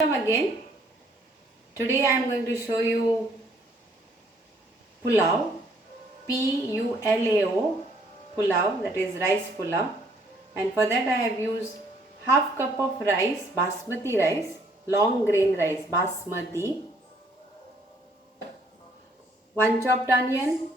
Welcome again. Today I am going to show you pulao, Pulao, pulao, that is rice pulao, and for that I have used half cup of rice, basmati rice, long grain rice, basmati, 1 chopped onion,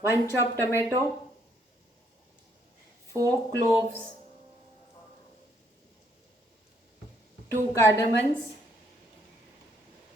1 chopped tomato, 4 cloves, 2 cardamoms,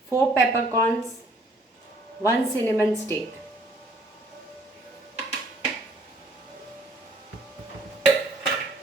4 peppercorns, 1 cinnamon stick.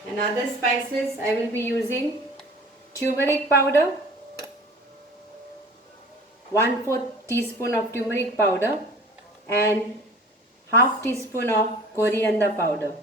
And other spices I will be using turmeric powder, 1/4 teaspoon of turmeric powder and half teaspoon of coriander powder.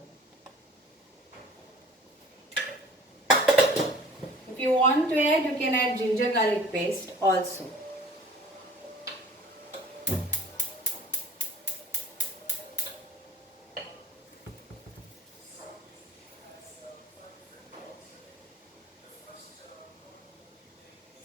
If you want to add, you can add ginger garlic paste also.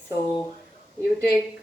So you take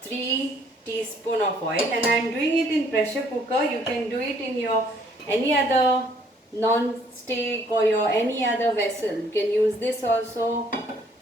3 teaspoon of oil, and I am doing it in pressure cooker. You can do it in your any other non-stick or your any other vessel. You can use this also.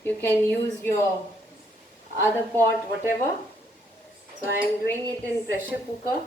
You can use your other pot, whatever. So I am doing it in pressure cooker.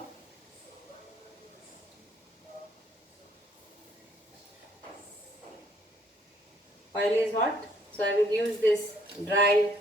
Oil is hot, so I will use this dry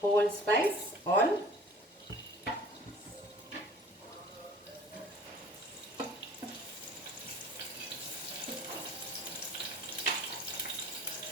whole spice all.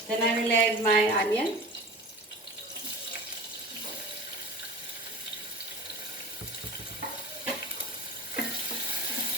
Then I will add my onion.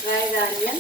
Fry the onion.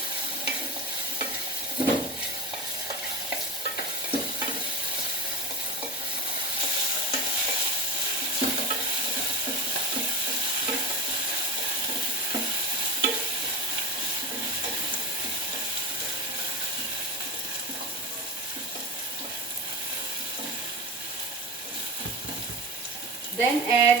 Then add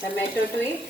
tomato to it.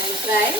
And fry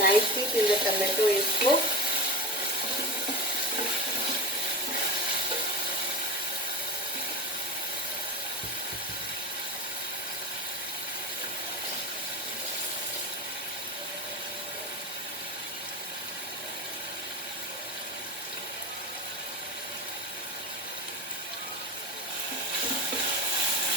nicely till the tomato is cooked.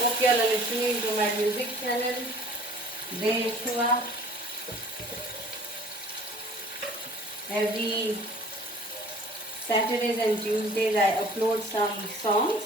Hope you all are listening to my music channel, Yeshua. Every Saturdays and Tuesdays I upload some songs,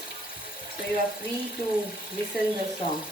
so you are free to listen the song.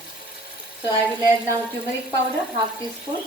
So I will add now turmeric powder, half teaspoon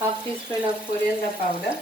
of coriander powder.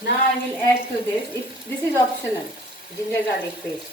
Now I will add to this, this is optional, ginger garlic paste.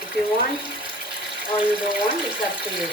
If you want or you don't want, it's up to you.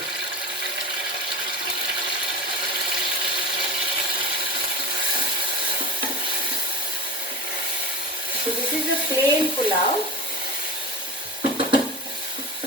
So this is a plain pulao,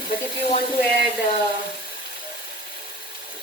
but if you want to add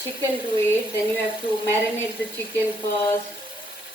chicken to it, then you have to marinate the chicken first,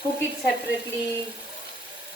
cook it separately.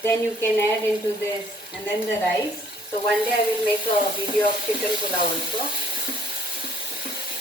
Then you can add into this, and then the rice. So one day I will make a video of chicken pulao also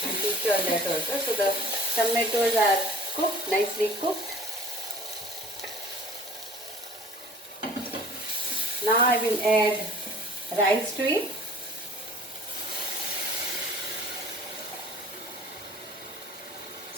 and teach you all that also. So the tomatoes are cooked, nicely cooked. Now I will add rice to it.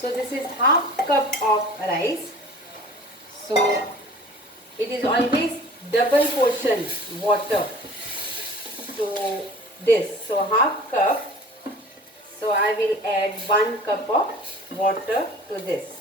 So this is half cup of rice. So it is always double portion water to this. So half cup I will add 1 cup of water to this.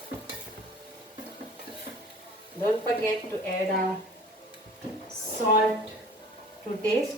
Don't forget to add salt to taste.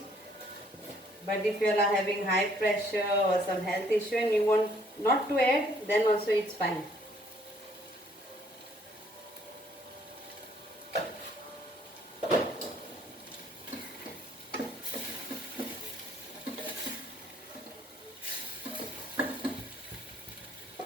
But if you are having high pressure or some health issue and you want not to add, then also it's fine.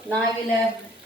Now I will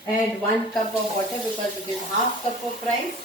add 1 cup of water because it is half cup of rice.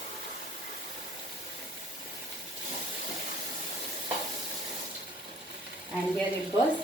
And here it goes.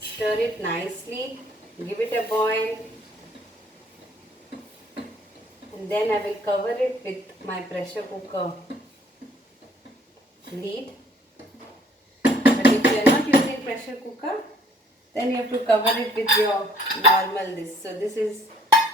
Stir it nicely, give it a boil, and then I will cover it with my pressure cooker lid. But if you are not using pressure cooker, then you have to cover it with your normal this. So this is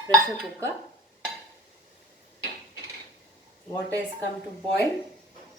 pressure cooker. Water has come to boil.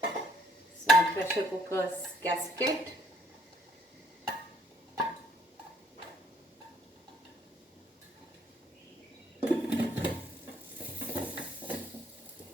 So pressure cooker's gasket.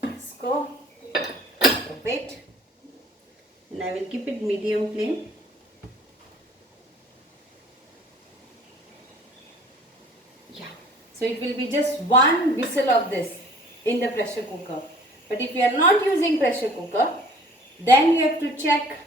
Let's go. Wait. And I will keep it medium flame. Yeah. So it will be just 1 whistle of this in the pressure cooker. But if you are not using pressure cooker, then you have to check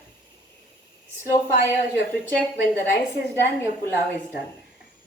slow fire. You have to check when the rice is done, your pulao is done.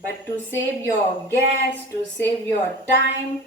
But to save your gas, to save your time,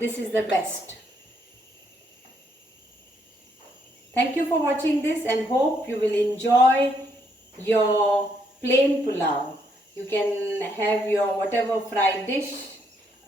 this is the best. Thank you for watching this and hope you will enjoy your plain pulao. You can have your whatever fried dish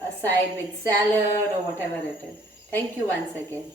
aside with salad or whatever it is. Thank you once again.